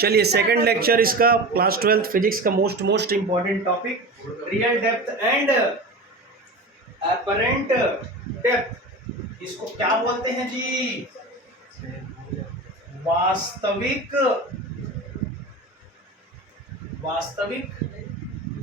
चलिए second lecture इसका class 12th physics का most important topic real depth and apparent depth. इसको क्या बोलते हैं जी? वास्तविक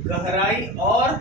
गहराई और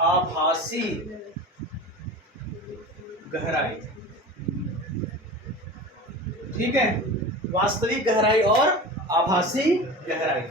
आभासी गहराई। ठीक है, वास्तविक गहराई और आभासी गहराई।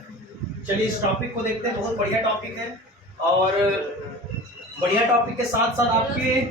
चलिए इस टॉपिक को देखते हैं, बहुत बढ़िया टॉपिक है और बढ़िया टॉपिक के साथ साथ आपके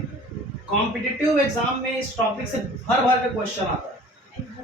कॉम्पिटिटिव एग्जाम में इस टॉपिक से भर भर के क्वेश्चन आता है।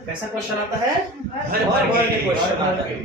कैसा क्वेश्चन आता है? भर भर के क्वेश्चन आता है।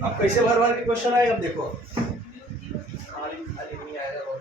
अब कैसे भर भर के क्वेश्चन आएगा? अब देखो,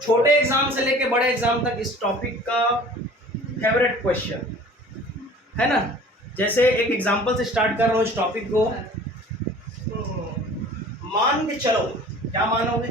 छोटे एग्जाम से लेके बड़े एग्जाम तक इस टॉपिक का फेवरेट क्वेश्चन है ना। जैसे एक एग्जांपल से स्टार्ट कर रहा हूँ इस टॉपिक को। मान के चलो, क्या मानोगे?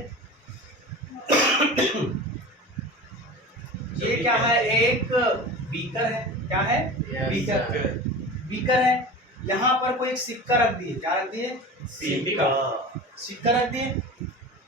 ये क्या है? एक बीकर है। क्या है? बीकर है। यहाँ पर कोई एक सिक्का रख दिए। क्या रख दिए? सिक्का रख दिए।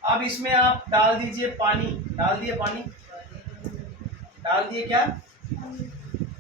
अब इसमें आप डाल दीजिए पानी। डाल दिए पानी। डाल दिए क्या?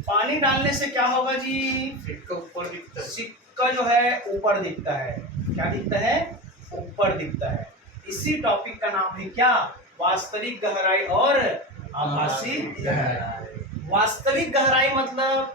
पानी डालने से क्या होगा जी? सिक्का ऊपर दिखता है। सिक्का जो है ऊपर दिखता है। क्या दिखता है? ऊपर दिखता है। इसी टॉपिक का नाम है क्या? वास्तविक गहराई और आभासी गहराई। वास्तविक गहराई मतलब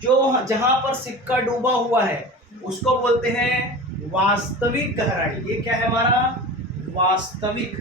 जो जहां पर सिक्का डूबा हुआ है उसको बोलते हैं वास्तविक गहराई। ये क्या है हमारा? वास्तविक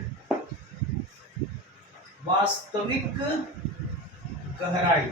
गहराई।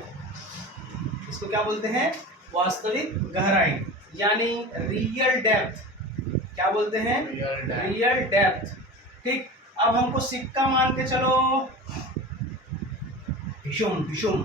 इसको क्या बोलते हैं? वास्तविक गहराई, यानी रियल डेप्थ। क्या बोलते हैं? Real depth. ठीक, अब हमको सिक्का मान के चलो ढिशुम।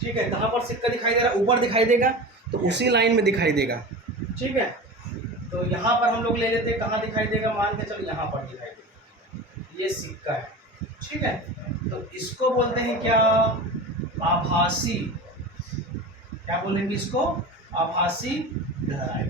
ठीक है, कहाँ पर सिक्का दिखाई दे रहा है? ऊपर दिखाई देगा, तो उसी लाइन में दिखाई देगा। ठीक है, तो यहाँ पर हम लोग ले लेते हैं। कहाँ दिखाई देगा? मान के चलो यहाँ पर दिखाई देगा। ये सिक्का है। ठीक है, तो इसको बोलते हैं क्या? आभासी। क्या बोलेंगे इसको? आभासी गहराई।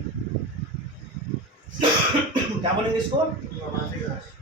क्या बोलेंगे इसको?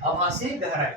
आभासी गहराई,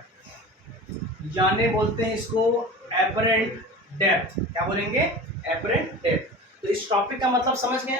यानी बोलते हैं इसको एपरेंट डेप्थ। क्या बोलेंगे? Apparent depth. तो इस टॉपिक का मतलब समझ गए?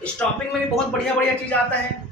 इस टॉपिक में भी बहुत बढ़िया चीज आता है।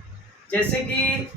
जैसे कि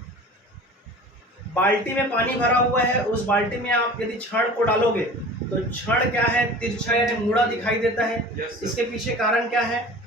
बाल्टी में पानी भरा हुआ है, उस बाल्टी में आप यदि छड़ को डालोगे तो छड़ क्या है? तिरछा यानी मुड़ा दिखाई देता है। इसके पीछे कारण क्या है?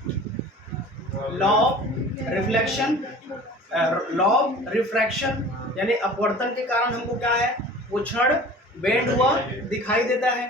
लॉ ऑफ रिफ्रैक्शन, यानी अपवर्तन के कारण हमको क्या है? वो छड़ बेंड हुआ दिखाई देता है।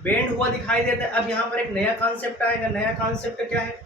अब यहाँ पर एक नया कॉन्सेप्ट आएगा। नया कॉन्सेप्ट क्या है?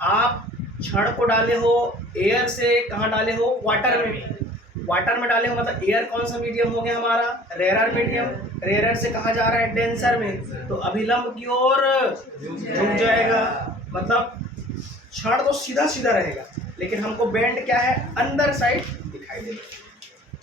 आप छड़ को डाले हो एयर से, कहाँ डाले हो? वाटर में डाले हो, मतलब एयर कौन सा मीडियम हो गया हमारा? Rare medium. रेयर से कहाँ जा रहा है? डेंसर में, तो अभिलंब की ओर झुक जाएगा। मतलब छड़ तो सीधा रहेगा, लेकिन हमको बेंड क्या है? अंदर साइड दिखाई देगा।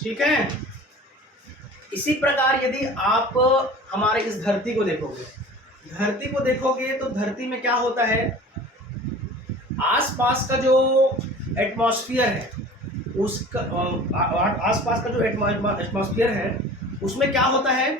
ठीक है, इसी प्रकार यदि आप हमारे इस धरती को देखोगे तो धरती में क्या होता है? आसपास का जो एटमॉस्फेयर है उसका आसपास का जो एटमॉस्फेयर है उसमें क्या होता है?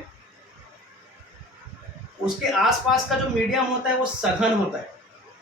उसके आसपास का जो मीडियम होता है वो सघन होता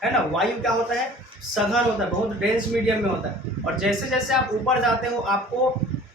है ना। वायु क्या होता है? सघन होता है, बहुत डेंस मीडियम में होता है। और जैसे जैसे आप ऊपर जाते हो आपको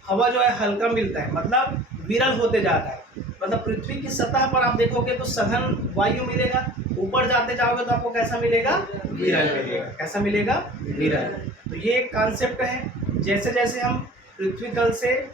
हवा जो है हल्का मिलता है, मतलब विरल होते जाता है। मतलब पृथ्वी की सतह पर आप देखोगे तो सघन वायु मिलेगा, ऊपर जाते जाओगे तो आपको कैसा मिलेगा? विरल मिलेगा। कैसा मिलेगा? विरल। तो ये एक कॉन्सेप्ट है। जैसे जैसे हम पृथ्वी तल से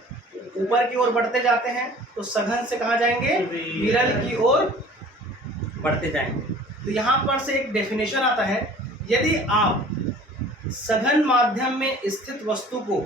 ऊपर की ओर बढ़ते जाते हैं तो सघन से कहाँ जाएंगे? विरल की ओर बढ़ते जाएंगे। तो यहाँ पर से एक डेफिनेशन आता है, यदि आप सघन माध्यम में स्थित वस्तु को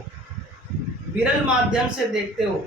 विरल माध्यम से देखते हो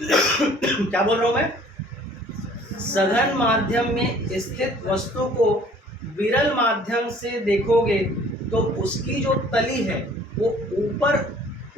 क्या बोल रहा हूं मैं? सघन माध्यम में स्थित वस्तु को विरल माध्यम से देखोगे तो उसकी जो तली है वो ऊपर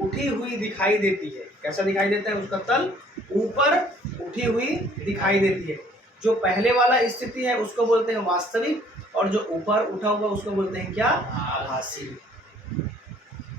उठी हुई दिखाई देती है। कैसा दिखाई देता है? उसका तल ऊपर उठी हुई दिखाई देती है। जो पहले वाला स्थिति है उसको बोलते हैं वास्तविक, और जो ऊपर उठा हुआ उसको बोलते हैं क्या? आभासी।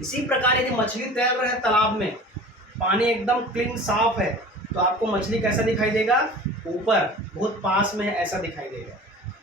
इसी प्रकार यदि मछली तैर रहे है तालाब में, पानी एकदम क्लीन साफ है, तो आपको मछली कैसा दिखाई देगा? ऊपर, बहुत पास में है ऐसा दिखाई देगा।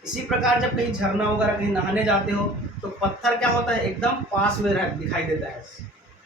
इसी प्रकार जब कहीं झरना वगैरह कहीं नहाने जाते हो तो पत्थर क्या होता है? एकदम पास में दिखाई देता है,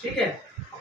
ठीक है।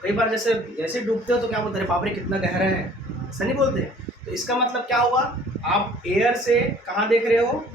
कई बार जैसे जैसे डूबते हो तो क्या बोलते हैं? बाप रे कितना गहरा है, ऐसा नहीं बोलते? तो इसका मतलब क्या हुआ? आप एयर से कहाँ देख रहे हो?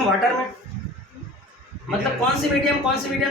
वाटर में। मतलब कौन सी मीडियम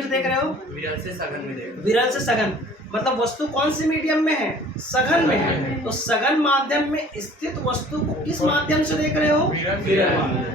से देख रहे हो? विरल से सघन में देख। विरल से सघन, मतलब वस्तु कौन सी मीडियम में है? सघन में है। तो सघन माध्यम में स्थित वस्तु को किस माध्यम से देख रहे हो? विरल माध्यम।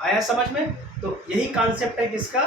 आया समझ में? तो यही कॉन्सेप्ट है किसका?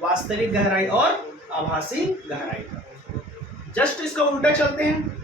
वास्तविक गहराई और आभासी गहराई का। जस्ट इसका उल्टा चलते हैं।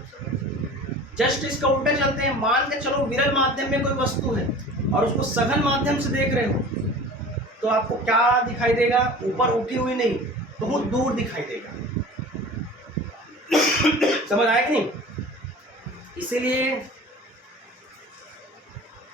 मान के चलो विरल माध्यम में कोई वस्तु है और उसको सघन माध्यम से देख रहे हो, तो आपको क्या दिखाई देगा? ऊपर उठी हुई नहीं, बहुत दूर दिखाई देगा। समझ आया कि नहीं? इसीलिए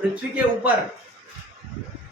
पृथ्वी के ऊपर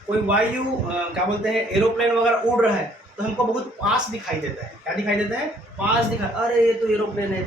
कोई वायु क्या बोलते हैं, एरोप्लेन वगैरह उड़ रहा है तो हमको बहुत पास दिखाई देता है। क्या दिखाई देता है? पास दिखाई, अरे ये तो एरोप्लेन है,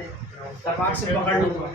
तपाक से पकड़ लूंगा,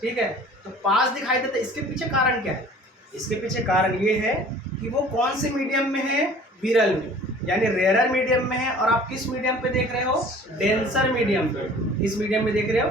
ठीक है। तो पास दिखाई देता है। इसके पीछे कारण क्या है? इसके पीछे कारण ये है कि वो कौन से मीडियम में है? विरल में, यानी रेयरर मीडियम में है। और आप किस मीडियम पे देख रहे हो? डेंसर मीडियम पे। किस मीडियम में देख रहे हो?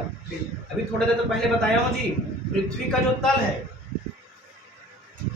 अभी थोड़ी देर तो पहले बताया हूँ जी, पृथ्वी का जो तल है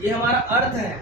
ये हमारा अर्थ है।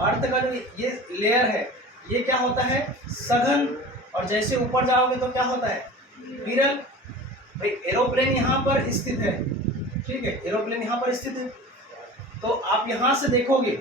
अर्थ का जो ये लेयर है ये क्या होता है? सघन। और जैसे ऊपर जाओगे तो क्या होता है? विरल। भाई एरोप्लेन यहाँ पर स्थित है, ठीक है, एरोप्लेन यहाँ पर स्थित है, तो आप यहाँ से देखोगे,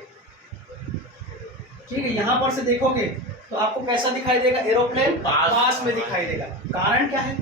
ठीक है, यहाँ पर से देखोगे तो आपको कैसा दिखाई देगा? एरोप्लेन पास में दिखाई देगा। कारण क्या है?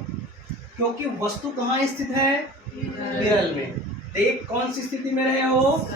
क्योंकि वस्तु कहाँ स्थित है? विरल में। एक कौन सी स्थिति में रहे हो?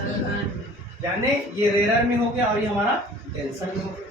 यानी ये रेयर में हो गया और ये हमारा डेंसर में हो गया।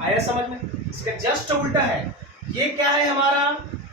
आया समझ में? इसका जस्ट उल्टा है। ये क्या है? हमारा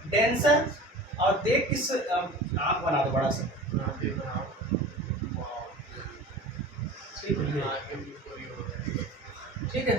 डेंसर। और देख किस आँख बना दो बड़ा सा, ठीक है।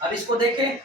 अब इसको देखें,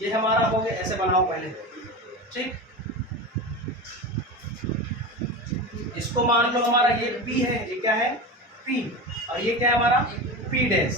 ये हमारा हो गया, ऐसे बनाओ पहले, ठीक। इसको मान लो हमारा ये P है, ये क्या है? P। और ये क्या है हमारा? P dash.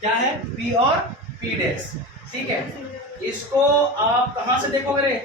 क्या है? P और P डैश, ठीक है। इसको आप कहाँ से देखोगे रे?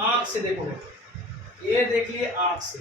आँख से देखोगे। ये देख लिए आँख से,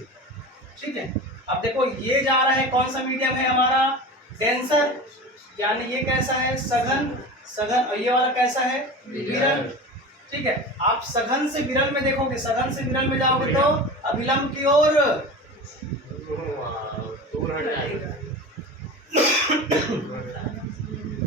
ठीक है। अब देखो ये जा रहा है, कौन सा मीडियम है हमारा? डेंसर। यानी ये कैसा है? सघन। और ये वाला कैसा है? विरल, ठीक है। आप सघन से विरल में देखोगे, सघन से विरल में जाओगे तो अभिलंब की ओर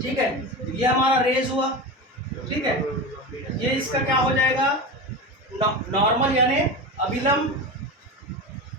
ठीक है। ये हमारा रेज हुआ, ठीक है। ये इसका क्या हो जाएगा? नॉर्मल यानी अभिलंब,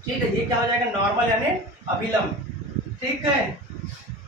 ठीक है। ये क्या हो जाएगा? नॉर्मल यानी अभिलंब, ठीक है।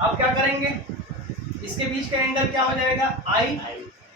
अब क्या करेंगे? इसके बीच का एंगल क्या हो जाएगा? आई।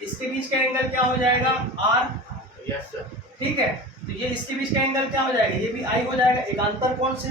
इसके बीच का एंगल क्या हो जाएगा? आर, ठीक है। तो ये इसके बीच का एंगल क्या हो जाएगा? ये भी आई हो जाएगा, एकांतर कोण से,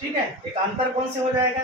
ठीक है, एकांतर कोण से हो जाएगा।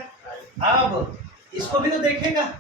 अब इसको भी तो देखेगा,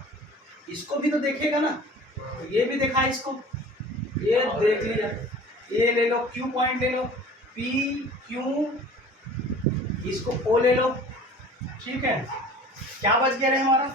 इसको भी तो देखेगा ना, तो ये भी देखा इसको, ये देख लिया। ये ले लो, क्यू पॉइंट ले लो, पी क्यू, इसको ओ ले लो, ठीक है। क्या बच गया रे हमारा?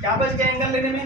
क्या बच गया एंगल लेने में?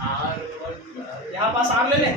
आर। यहाँ पास आर ले ले,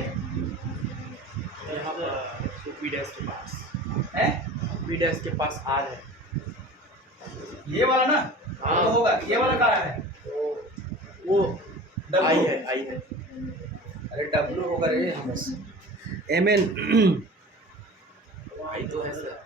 यहाँ पर P डैश के पास है, P डैश के पास आर है। ये वाला ना? हाँ। तो होगा, ये वाला कहाँ है? वो W? आई है। अरे W होगा रे, हम बस MN आई तो है सर।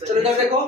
चलो इधर देखो,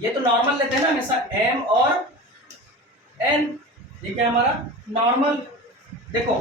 ये तो नॉर्मल लेते हैं ना हमेशा, M और N। ये क्या है हमारा? नॉर्मल। देखो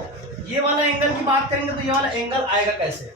ये वाला एंगल की बात करेंगे तो ये वाला एंगल आएगा कैसे?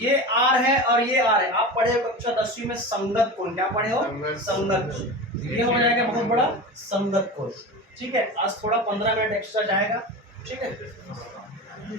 ये R है और ये R है। आप पढ़े हो कक्षा 10वीं में संगत कोण। क्या पढ़े हो? संगत कोण। ये हो जाएगा बहुत बड़ा संगत कोण, ठीक है। आज थोड़ा 15 मिनट एक्स्ट्रा जाएगा, ठीक है।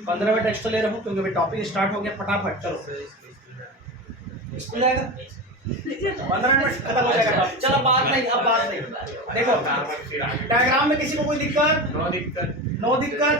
15 मिनट एक्स्ट्रा ले रहा हूँ क्योंकि टॉपिक स्टार्ट हो गया। फटाफट चलो, स्कूल जाएगा 15 मिनट खत्म हो जाएगा टॉपिक। चलो बात नहीं, अब बात नहीं। देखो डायग्राम में किसी को कोई दिक्कत? नो दिक्कत।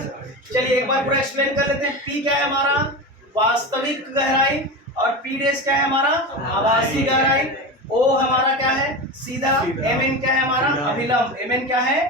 चलिए एक बार पूरा एक्सप्लेन कर लेते हैं। पी क्या है हमारा? वास्तविक गहराई। और पी डैश क्या है हमारा? आभासी गहराई। ओ हमारा क्या है? सीधा। एम एन क्या है हमारा? अभिलंब। एम एन क्या है?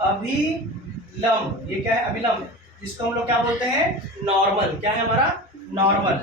अभिलंब। ये क्या है? अभिलंब। जिसको हम लोग क्या बोलते हैं? नॉर्मल। क्या है हमारा? नॉर्मल।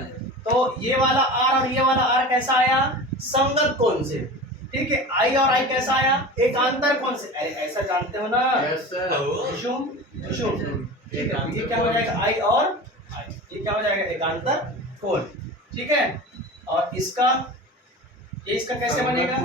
तो ये वाला आर और ये वाला आर कैसा आया? संगत कोण से। ठीक है। आई और आई कैसा आया? एकांतर कोण से। ऐसा जानते हो ना? कुसुम कुसुम। ठीक है। ये क्या हो जाएगा? आई और आई। ये क्या हो जाएगा? एकांतर कोण। ठीक है। और इसका ये इसका कैसे बनेगा?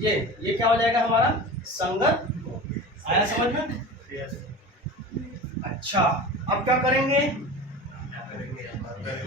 ये क्या हो जाएगा हमारा? संगत कोण। आया समझ में? अच्छा, अब क्या करेंगे?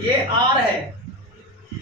ये आर है,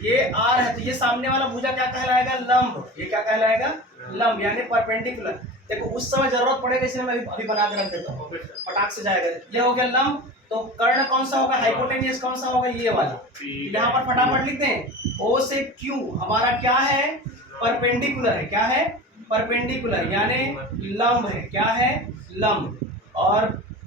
ये आर है, तो ये सामने वाला भुजा क्या कहलाएगा? लंब। ये क्या कहलाएगा? लंब, यानी परपेंडिकुलर। देखो उस समय जरूरत पड़ेगा इसलिए मैं अभी बना के रख देता हूँ, फटाक से जाएगा। ये हो गया लंब। तो कर्ण कौन सा होगा? हाइपोटेनियस कौन सा होगा? ये वाला। यहाँ पर फटाफट लिख दें। ओ से क्यू हमारा क्या है? परपेंडिकुलर है। क्या है? परपेंडिकुलर, यानी लंब है। क्या है? लंब। और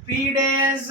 P dash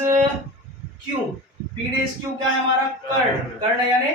Q, P dash Q क्या है हमारा? कर्ण। कर्ण यानी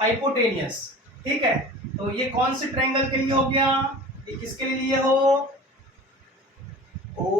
हाइपोटेनियस। ठीक है। तो ये कौन से ट्रायंगल के लिए हो गया? ये किसके लिए हो? O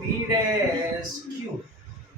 P dash Q.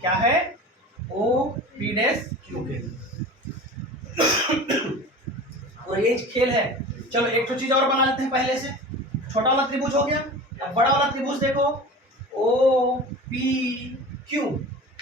क्या है? ओ पी डैश क्यू के लिए। और ये खेल है। चलो एक तो चीज और बना लेते हैं पहले से। छोटा वाला त्रिभुज हो गया। अब बड़ा वाला त्रिभुज देखो। O P Q,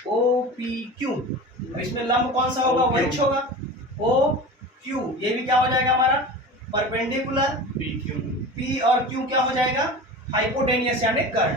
O P Q. इसमें लंब कौन सा होगा? वृक्ष होगा। ओ क्यू, ये भी क्या हो जाएगा हमारा? परपेंडिकुलर। पी और क्यू क्या हो जाएगा? हाइपोटेनियस यानी कर्ण।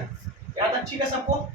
याद तक ठीक है सबको?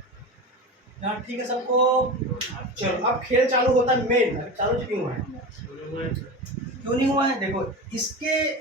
यहाँ ठीक है सबको? चलो अब खेल चालू होता है। मेन चालू क्यों हुआ है? क्यों नहीं हुआ है? देखो इसके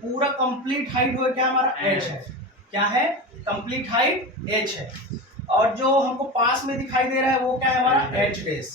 पूरा कंप्लीट हाइट हुआ क्या हमारा? एच है। क्या है? कंप्लीट हाइट एच है। और जो हमको पास में दिखाई दे रहा है वो क्या है हमारा? H dash.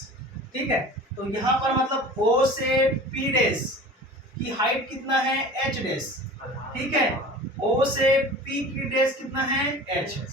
ठीक है। तो यहाँ पर मतलब ओ से पी डैश की हाइट कितना है? H dash. ठीक है। ओ से पी की डैश कितना है? एच है।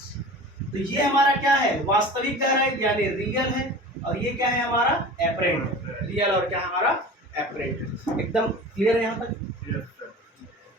तो ये हमारा क्या है? वास्तविक गहराई यानी रियल है। और ये क्या है हमारा? एपरेंट। रियल और क्या हमारा? एपरेंट। एकदम क्लियर है यहाँ तक?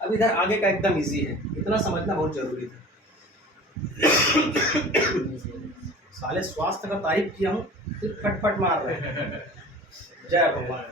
अब इधर आगे का एकदम इजी है, इतना समझना बहुत जरूरी था। साले स्वास्थ्य का तारीफ किया हूँ, सिर्फ फटफट मार रहे हैं। जय भगवान।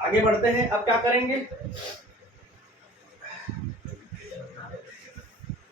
आगे बढ़ते हैं। अब क्या करेंगे?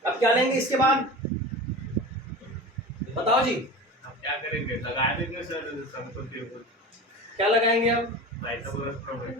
अब क्या लेंगे इसके बाद? बताओ जी। अब क्या करेंगे? लगा देंगे सर समकोण। क्या लगाएंगे अब? पाइथागोरस प्रमेय।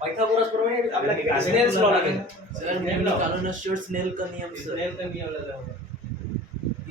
पाइथागोरस प्रमेय अब लगेगा। स्नेल्स लॉ लगेगा। सर मैं निकालो ना श्योर स्नेल का नियम सर। स्नेल का नियम लगा होगा।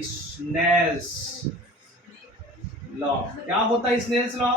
स्नेल्स लॉ क्या होता है? Snell's law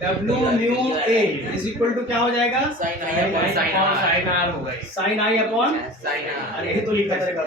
W mu A is equal to क्या हो जाएगा? साइन आर होगा। Sine I upon sine R. अरे ये तो लिखा रहेगा।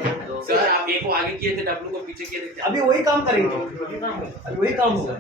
सर आप ए को आगे किए थे, W को पीछे किए थे। अभी वही काम करेंगे। अभी वही काम होगा।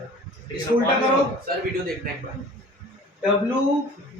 इसको उल्टा करो। सर वीडियो देखना एक बार। W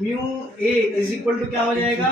mu A is equal to क्या हो जाएगा?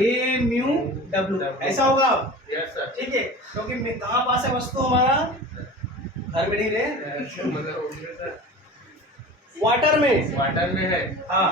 A mu W। ऐसा होगा? Yes sir. ठीक है। क्योंकि कहाँ पास है वस्तु हमारा? घर में नहीं रहे, वाटर में। वाटर में है। हाँ,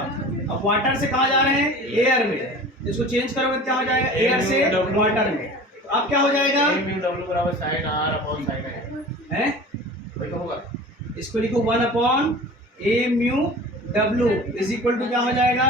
अब वाटर से कहाँ जा रहे हैं? एयर में। इसको चेंज करोगे तो क्या हो जाएगा? एयर से वाटर में। तो अब क्या हो जाएगा? W बराबर sine R upon sine I हैं? वही तो होगा। इसको लिखो 1 upon A mu W is equal to क्या हो जाएगा?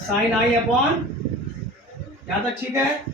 Sine I upon. यहाँ तक ठीक है?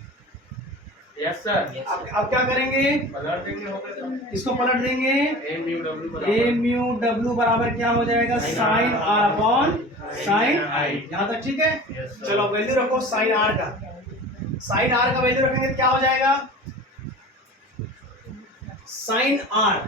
Yes sir. अब क्या करेंगे? पलट देंगे होगा। इसको पलट देंगे। A म्यू W बराबर क्या हो जाएगा? साइन आर अपॉन साइन आई। यहाँ तक ठीक है? Yes, sir. चलो वैल्यू रखो साइन आर का। साइन आर का वैल्यू रखेंगे तो क्या हो जाएगा? साइन आर,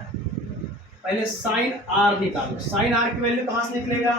पहले साइन आर निकालो। साइन आर की वैल्यू कहाँ से निकलेगा?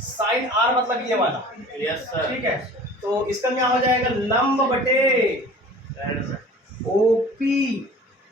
साइन आर मतलब ये वाला। Yes sir. ठीक है। तो इसका क्या हो जाएगा? लंब बटे OP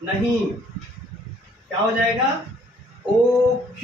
नहीं, क्या हो जाएगा OQ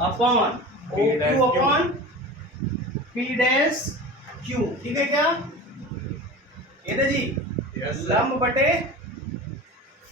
upon OQ upon P dash Q, ठीक है क्या? ये दे जी लंब बटे,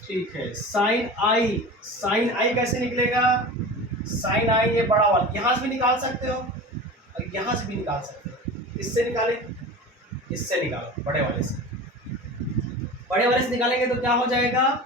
ठीक है, साइन आई कैसे निकलेगा? साइन आई ये बड़ा वाला यहां से भी निकाल सकते हो और यहां से भी निकाल सकते हो। इससे निकाले, इससे निकालो, बड़े वाले से, बड़े वाले से निकालेंगे तो क्या हो जाएगा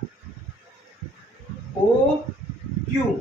OQ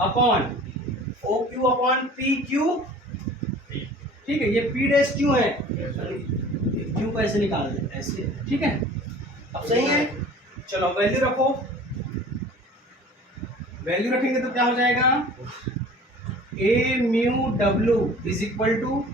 अपॉन PQ, ठीक है, ये P डैश Q है, Q कैसे निकाल दे ऐसे, ठीक है, अब सही है। चलो वैल्यू रखो, वैल्यू रखेंगे तो क्या हो जाएगा A mu W is equal to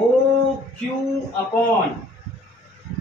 OQ upon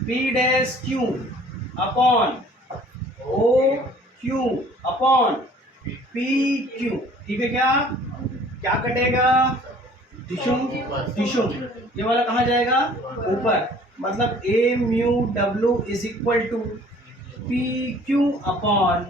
P dash Q upon OQ upon PQ, ठीक है क्या? क्या कटेगा? डिशुम डिशुम, ये वाला कहाँ जाएगा? ऊपर, मतलब A mu W is equal to PQ upon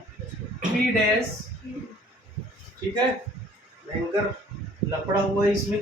P dash, ठीक है। भयंकर लफड़ा हुआ है इसमें,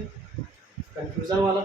कंफ्यूजन वाला।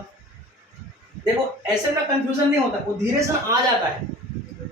देखो ऐसे का कंफ्यूजन नहीं होता, वो धीरे से आ जाता है,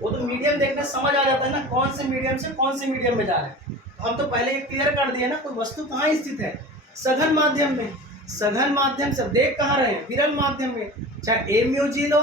वो तो मीडियम देखने समझ आ जाता है ना, कौन से मीडियम से कौन से मीडियम में जा रहे हैं। हम तो पहले ये क्लियर कर दिए ना, कोई वस्तु कहाँ स्थित है, सघन माध्यम में। सघन माध्यम से देख कहाँ रहे हैं, विरल माध्यम में। चाहे ए म्यू जी लो,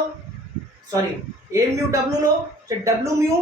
सॉरी ए म्यू डब्ल्यू लो, चाहे डब्ल्यू म्यू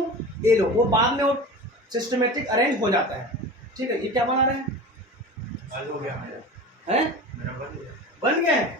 ए लो, वो बाद में वो सिस्टमेटिक अरेंज हो जाता है, ठीक है। ये क्या बना रहे हैं? हो गया मेरा, है मेरा बन गया। बन गया है।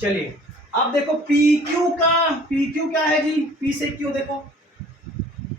चलिए अब देखो PQ का, PQ क्या है जी? P से Q, देखो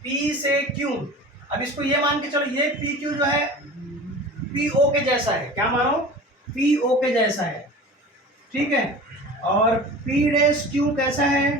P से Q, अब इसको ये मान के चलो, ये PQ जो है PO के जैसा है, क्या मानो? PO के जैसा है, ठीक है। और P डैश Q कैसा है?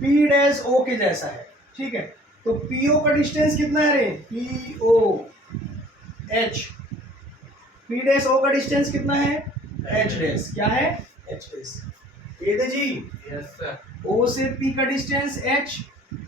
P डैश O के जैसा है, ठीक है। तो PO का डिस्टेंस कितना है रे? PO H, P dash O का डिस्टेंस कितना है? H डैश, क्या है? H dash. ये दे जी, यस सर। O से P का डिस्टेंस H,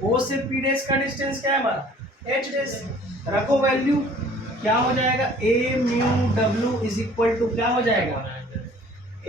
O से P डैश का डिस्टेंस क्या है हमारा? H dash. रखो वैल्यू, क्या हो जाएगा? A mu W is equal to क्या हो जाएगा?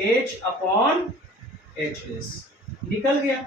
H upon H dash. निकल गया,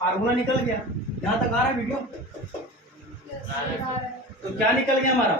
फार्मूला निकल गया। यहाँ तक आ रहा है वीडियो? तो क्या निकल गया हमारा?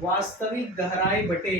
वास्तविक गहराई बटे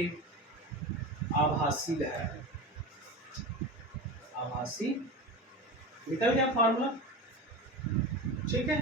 आभासी गहराई, आभासी, निकल गया फार्मूला, ठीक है।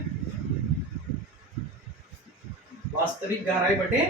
वास्तविक गहराई बटे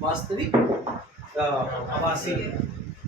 वास्तविक आभासी,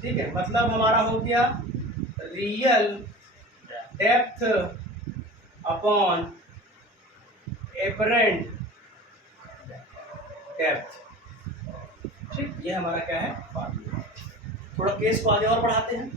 ठीक है। मतलब हमारा हो गया real depth upon apparent depth, ठीक। ये हमारा क्या है? फार्मूला। थोड़ा केस को आगे और बढ़ाते हैं।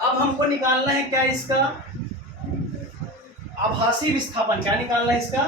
अब हमको निकालना है क्या इसका? आभासी विस्थापन। क्या निकालना है इसका?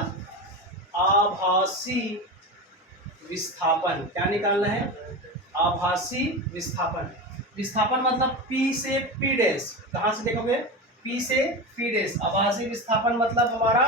आभासी विस्थापन। क्या निकालना है? आभासी विस्थापन। विस्थापन मतलब P से P डैश, कहाँ से देखोगे? P से P डैश। आभासी विस्थापन मतलब हमारा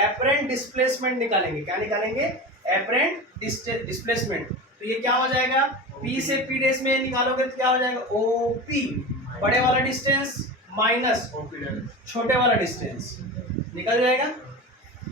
एपरेंट डिस्प्लेसमेंट निकालेंगे। क्या निकालेंगे? Apparent displacement. तो ये क्या हो जाएगा? P से P डैश में निकालोगे तो क्या हो जाएगा? OP, बड़े वाला डिस्टेंस, माइनस छोटे वाला डिस्टेंस, निकल जाएगा।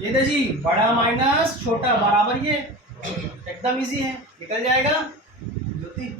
ये दे जी, बड़ा माइनस छोटा बराबर, ये एकदम इजी है, निकल जाएगा। ज्योति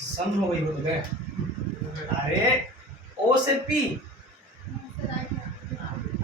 समझ हो गई हो तो गए। अरे O से P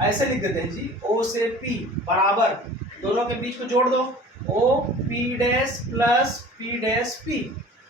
ऐसे लिख देते हैं जी, O से P बराबर, दोनों के बीच को जोड़ दो, OP dash plus P dash P।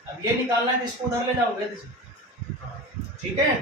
अब ये निकालना है तो इसको उधर ले जाओगे, ठीक है।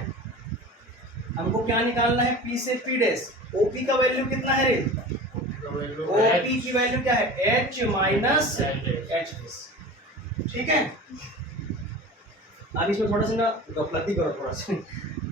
हमको क्या निकालना है? P से P डैश। OP का वैल्यू कितना है रे? OP की वैल्यू क्या है? H माइनस H, ठीक है। अब इसमें थोड़ा सा ना गफलती करो, थोड़ा सा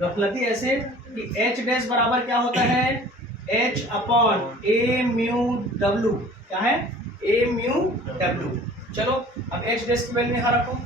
गफलती ऐसे कि H डैश बराबर क्या होता है? H upon A mu W, क्या है? A mu W। चलो अब H डैश की वैल्यू यहाँ रखो,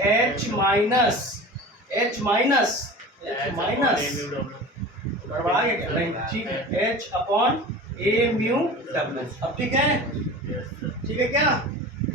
एच माइनस गड़बड़ा गया क्या? नहीं, ठीक है, H upon A mu W. अब ठीक है, ठीक है क्या?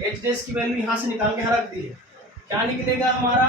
एच डैश की वैल्यू यहाँ से निकाल के यहाँ रख दी है, क्या निकलेगा हमारा?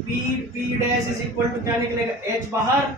P dash is equal to क्या निकलेगा? एच बाहर,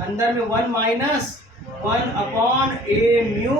अंदर में 1 minus 1 upon A mu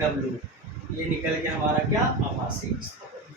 W, ये निकल गया हमारा क्या? आभासी विस्थापन।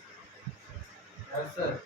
Yes sir.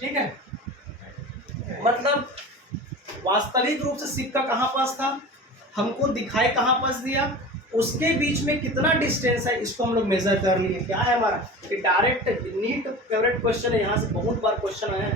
ठीक है, मतलब वास्तविक रूप से सिक्का कहाँ पास था, हमको दिखाई कहाँ पास दिया, उसके बीच में कितना डिस्टेंस है, इसको हम लोग मेजर कर लिए। क्या है हमारा? ये डायरेक्ट नीट फेवरेट क्वेश्चन है, यहाँ से बहुत बार क्वेश्चन आया है।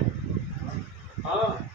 हाँ,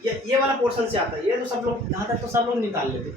ये वाला पोर्शन से आता है, ये तो सब लोग यहाँ तक तो सब लोग निकाल लेते,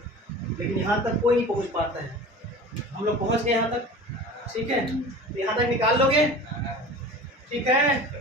लेकिन यहाँ तक कोई नहीं पहुँच पाता है। हम लोग पहुँच गए यहाँ तक, ठीक है, तो यहाँ तक निकाल लोगे, ठीक है।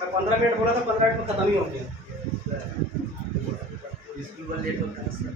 मैं 15 मिनट बोला था, 15 मिनट में खत्म ही हो गया। स्कूल वाले लेट होता है सर।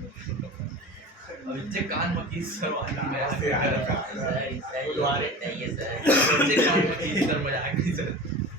अब इतने कान मकीज सर वाली मेरा से आ रहा है। बुधवार चाहिए सर। इतने कान मकीज सर मजाक नहीं सर।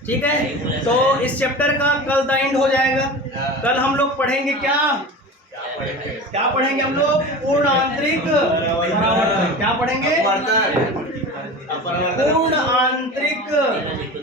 ठीक है, तो इस चैप्टर का कल द एंड हो जाएगा। कल हम लोग पढ़ेंगे क्या पढ़ेंगे हम लोग? पूर्ण आंतरिक परावर्तन। क्या पढ़ेंगे? पूर्ण आंतरिक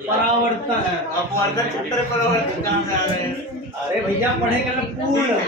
परावर्तन। अपवर्तन चैप्टर परावर्तन कहाँ से आ रहे हैं? अरे भैया पढ़ेंगे ना पूर्ण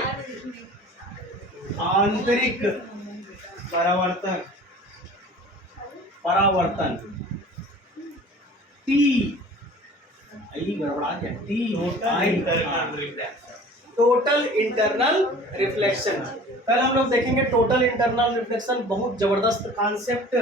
आंतरिक परावर्तन। टी आई गड़बड़ा गया, टोटल इंटरनल रिफ्लेक्शन। कल हम लोग देखेंगे टोटल इंटरनल रिफ्लेक्शन, बहुत जबरदस्त concept.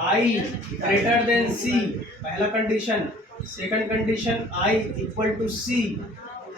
I greater than C, पहला condition. Second condition i equal to C.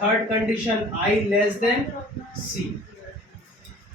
Third condition i less than C.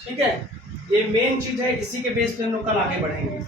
ठीक है, ये मेन चीज है, इसी के बेस पे हम लोग कल आगे बढ़ेंगे।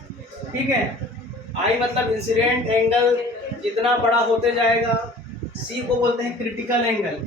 ठीक है, आई मतलब इंसिडेंट एंगल जितना बड़ा होते जाएगा, सी को बोलते हैं क्रिटिकल एंगल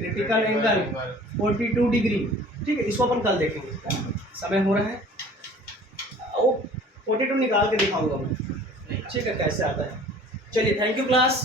42 डिग्री। ठीक है, इसको अपन कल देखेंगे। समय हो रहा है, वो 42 निकाल के दिखाऊंगा मैं। ठीक है, कैसे आता है। चलिए, थैंक यू क्लास।